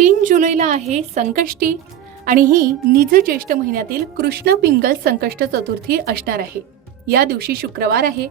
3 जुलैला आहे संकष्टी आणि ही निज ज्येष्ठ महिन्यातील कृष्ण पिंगल संकष्ट चतुर्थी असणार आहे। या दिवशी शुक्रवार आहे।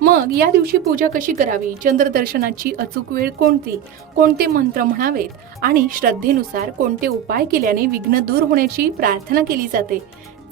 मग या दिवशी पूजा कशी करावी, चंद्रदर्शनाची अचूक वेळ कोणती, कोणते मंत्र म्हणावेत आणि श्रद्धेनुसार कोणते उपाय केल्याने विघ्न दूर होण्याची प्रार्थना केली जाते,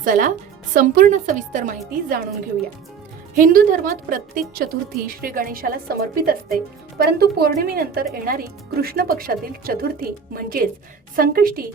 चला संपूर्ण सविस्तर माहिती जाणून घेऊया। हिंदू धर्मात प्रत्येक चतुर्थी श्री गणेशाला समर्पित असते, परंतु पौर्णिमेनंतर येणारी कृष्ण पक्षातील चतुर्थी म्हणजेच संकष्टी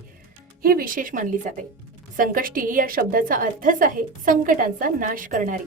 ही विशेष मानली जाते। संकष्टी या शब्दाचा अर्थच आहे संकटांचा नाश करणारी।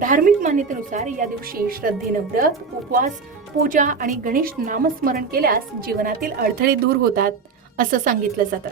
धार्मिक मान्यतेनुसार या दिवशी श्रद्धेने व्रत, उपवास, पूजा आणि गणेश नामस्मरण केल्यास जीवनातील अडथळे दूर होतात असं सांगितलं जातं।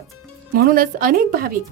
म्हणूनच अनेक भाविक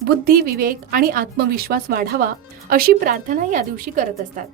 बुद्धी, विवेक आणि आत्मविश्वास वाढावा अशी प्रार्थना या दिवशी करत असतात।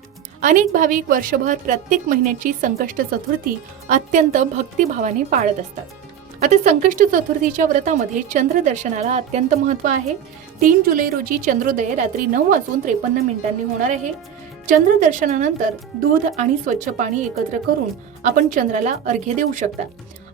अनेक भाविक वर्षभर प्रत्येक महिन्याची संकष्ट चतुर्थी अत्यंत भक्तिभावाने पाळत असतात। आता संकष्ट चतुर्थीच्या व्रतामध्ये चंद्रदर्शनाला अत्यंत महत्त्व आहे। 3 जुलै रोजी चंद्रोदय रात्री 9:53 होणार आहे। चंद्रदर्शनानंतर दूध आणि स्वच्छ पाणी एकत्र करून आपण चंद्राला अर्घ्य देऊ शकता।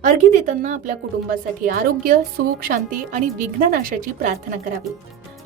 अर्घ्य देताना आपल्या कुटुंबासाठी आरोग्य, सुख, शांती आणि विघ्ननाशाची प्रार्थना करावी।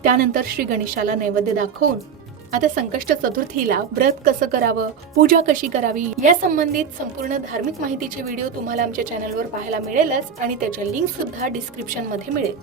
त्यानंतर श्री गणेशाला नैवेद्य दाखवून आता संकष्ट चतुर्थीला व्रत कसं करावं, पूजा कशी करावी या संबंधित संपूर्ण धार्मिक माहितीचे व्हिडिओ तुम्हाला आमच्या चॅनलवर पाहायला मिळेलच आणि त्याच्या लिंक सुद्धा डिस्क्रिप्शन मध्ये मिळेल।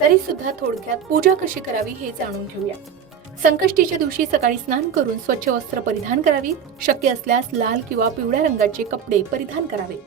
तरी सुद्धा थोडक्यात पूजा कशी करावी हे जाणून घेऊया। संकष्टीच्या दिवशी सकाळी स्नान करून स्वच्छ वस्त्र परिधान करावी। शक्य असल्यास लाल किंवा पिवळ्या रंगाचे कपडे परिधान करावे।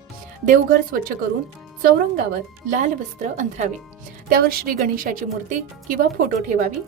देवघर स्वच्छ करून चौरंगावर लाल वस्त्र अंथरावे। त्यावर श्री गणेशाची मूर्ती किंवा फोटो ठेवावी।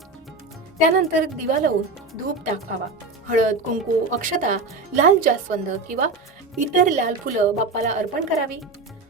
त्यानंतर दिवा लावून धूप दाखवावा। हळद, कुंकू, अक्षता, लाल जास्वंद किंवा इतर लाल फुलं बाप्पाला अर्पण करावी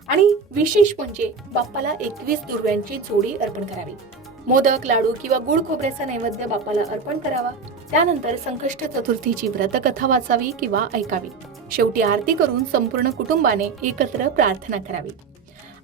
आणि विशेष म्हणजे बाप्पाला 21 दुर्व्यांची जोडी अर्पण करावी। मोदक, लाडू किंवा गुळ खोबऱ्याचा नैवेद्य बाप्पाला अर्पण करावा। त्यानंतर संकष्ट चतुर्थीची व्रतकथा वाचावी किंवा ऐकावी। शेवटी आरती करून संपूर्ण कुटुंबाने एकत्र प्रार्थना करावी।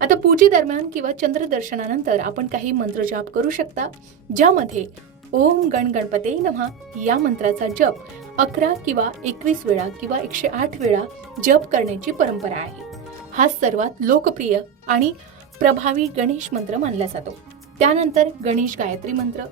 आता पूजेदरम्यान किंवा चंद्रदर्शनानंतर आपण काही मंत्र जाप करू शकता, ज्यामध्ये ओम गण गणपते नमः या मंत्राचा जप 11 किंवा 21 वेळा किंवा 108 वेळा जप करण्याची परंपरा आहे। हा सर्वात लोकप्रिय आणि प्रभावी गणेश मंत्र मानला जातो। त्यानंतर गणेश गायत्री मंत्र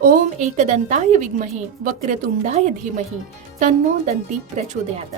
ओम एकदंताय विद्महे वक्रतुंडाय धीमहि तन्नो दंती प्रचोदयात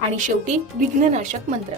आणि शेवटी विघ्ननाशक मंत्र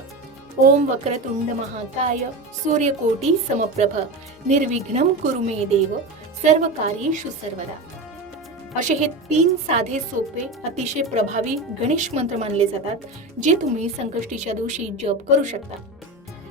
ओम वक्रतुंड महाकाय सूर्यकोटी समप्रभ निर्विघ्नं कुरु मे देव सर्व कार्येषु सर्वदा। असे हे 3 साधे सोपे अतिशय प्रभावी गणेश मंत्र मानले जातात, जे तुम्ही संकष्टीच्या दिवशी जप करू शकता।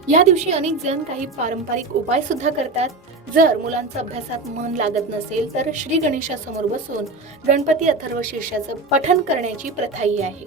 या दिवशी अनेक जण काही पारंपरिक उपाय सुद्धा करतात। जर मुलांचा अभ्यासात मन लागत नसेल तर श्री गणेशासमोर बसून गणपती अथर्व शीर्षाचं पठण करण्याची प्रथाही आहे।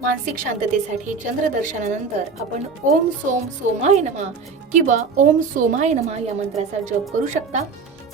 मानसिक शांततेसाठी चंद्रदर्शनानंतर आपण ओम सोम सोमाय नमः किंवा ओम सोमाय नमः या मंत्राचा जप करू शकता।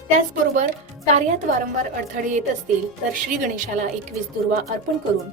त्याचबरोबर कार्यात वारंवार अडथळे येत असतील तर श्री गणेशाला 21 दुर्वा अर्पण करून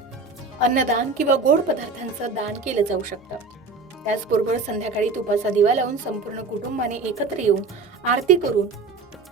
अन्नदान किंवा गोड पदार्थांचं दान केलं जाऊ शकतं। त्याचबरोबर संध्याकाळी तुपाचा दिवा लावून संपूर्ण कुटुंबाने एकत्र येऊन आरती करून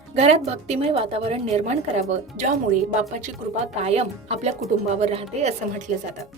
घरात भक्तिमय वातावरण निर्माण करावं, ज्यामुळे बाप्पाची कृपा कायम आपल्या कुटुंबावर राहते असं म्हटलं जातं।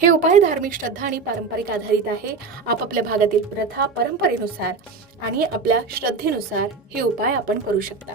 हे उपाय धार्मिक श्रद्धा आणि पारंपरिक आधारित आहे। आपापल्या भागातील प्रथा, परंपरेनुसार आणि आपल्या श्रद्धेनुसार हे उपाय आपण करू शकता।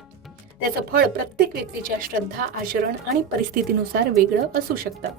त्याचं फळ प्रत्येक व्यक्तीच्या श्रद्धा, आचरण आणि परिस्थितीनुसार वेगळं असू शकतं।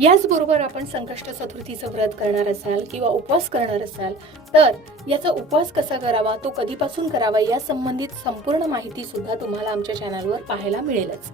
याचबरोबर आपण संकष्ट चतुर्थीचं व्रत करणार असाल किंवा उपवास करणार असाल तर याचा उपवास कसा करावा, तो कधीपासून करावा या संबंधित संपूर्ण माहिती सुद्धा तुम्हाला आमच्या चॅनलवर पाहायला मिळेलच।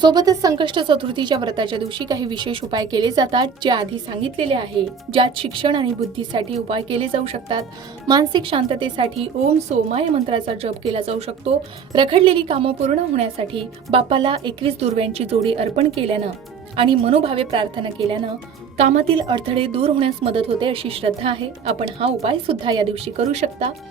सोबतच संकष्ट चतुर्थीच्या व्रताच्या दिवशी काही विशेष उपाय केले जातात, जे आधी सांगितलेले आहे, ज्यात शिक्षण आणि बुद्धीसाठी उपाय केले जाऊ शकतात। मानसिक शांततेसाठी ओम सोमाय मंत्राचा जप केला जाऊ शकतो। रखडलेली कामं पूर्ण होण्यासाठी बाप्पाला 21 दुर्व्यांची जोडी अर्पण केल्यानं आणि मनोभावे प्रार्थना केल्यानं कामातील अडथळे दूर होण्यास मदत होते अशी श्रद्धा आहे। आपण हा उपाय सुद्धा या दिवशी करू शकता।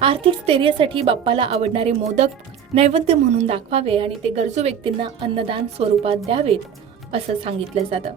आर्थिक स्थैर्यासाठी बाप्पाला आवडणारे मोदक नैवेद्य म्हणून दाखवावे आणि ते गरजू व्यक्तींना अन्नदान स्वरूपात द्यावेत असं सांगितलं जातं।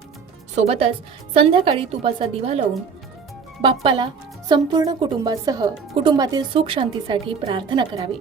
सोबतच संध्याकाळी तुपाचा दिवा लावून बाप्पाला संपूर्ण कुटुंबासह कुटुंबातील सुख शांतीसाठी प्रार्थना करावी।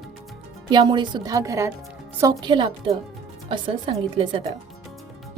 यामुळे सुद्धा घरात सौख्य लाभतं असं सांगितलं जातं।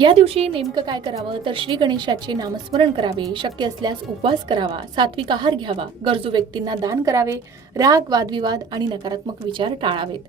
या दिवशी नेमकं काय करावं तर श्री गणेशाचे नामस्मरण करावे, शक्य असल्यास उपवास करावा, सात्विक आहार घ्यावा, गरजू व्यक्तींना दान करावे, राग, वादविवाद आणि नकारात्मक विचार टाळावेत,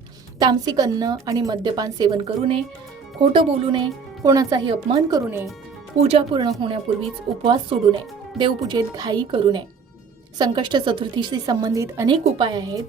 तामसिक अन्न आणि मद्यपान सेवन करू नये, खोटं बोलू नये, कोणाचाही अपमान करू नये, पूजा पूर्ण होण्यापूर्वीच उपवास सोडू नये, देवपूजेत घाई करू नये. संकष्ट चतुर्थीशी संबंधित अनेक उपाय आहेत,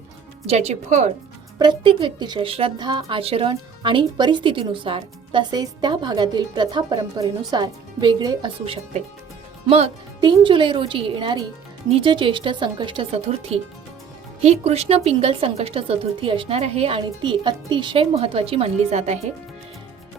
ज्याचे फळ प्रत्येक व्यक्तीच्या श्रद्धा, आचरण आणि परिस्थितीनुसार तसेच त्या भागातील प्रथा परंपरेनुसार वेगळे असू शकते. मग 3 जुलै रोजी येणारी निज ज्येष्ठ संकष्ट चतुर्थी ही कृष्ण पिंगल संकष्ट चतुर्थी असणार आहे आणि ती अतिशय महत्त्वाची मानली जात आहे.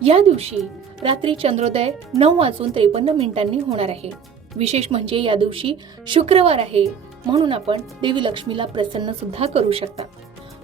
या दिवशी रात्री चंद्रोदय 9:53 होणार आहे. विशेष म्हणजे या दिवशी शुक्रवार आहे, म्हणून आपण देवी लक्ष्मीला प्रसन्न सुद्धा करू शकता.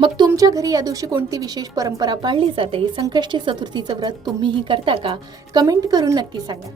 मग तुमच्या घरी या दिवशी कोणती विशेष परंपरा पाळली जाते? संकष्टी चतुर्थीचं व्रत तुम्हीही करता का? कमेंट करून नक्की सांगा.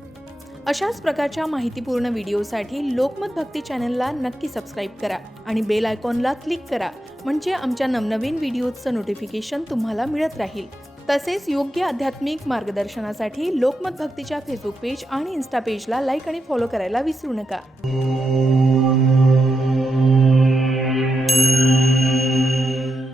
अशाच प्रकारच्या माहितीपूर्ण व्हिडिओसाठी लोकमत भक्ती चॅनलला नक्की सबस्क्राईब करा आणि बेल आयकॉनला क्लिक करा, म्हणजे आमच्या नवनवीन व्हिडिओचं नोटिफिकेशन तुम्हाला मिळत राहील. तसेच योग्य आध्यात्मिक मार्गदर्शनासाठी लोकमत भक्तीच्या फेसबुक पेज आणि इन्स्टा पेजला लाईक आणि फॉलो करायला विसरू नका.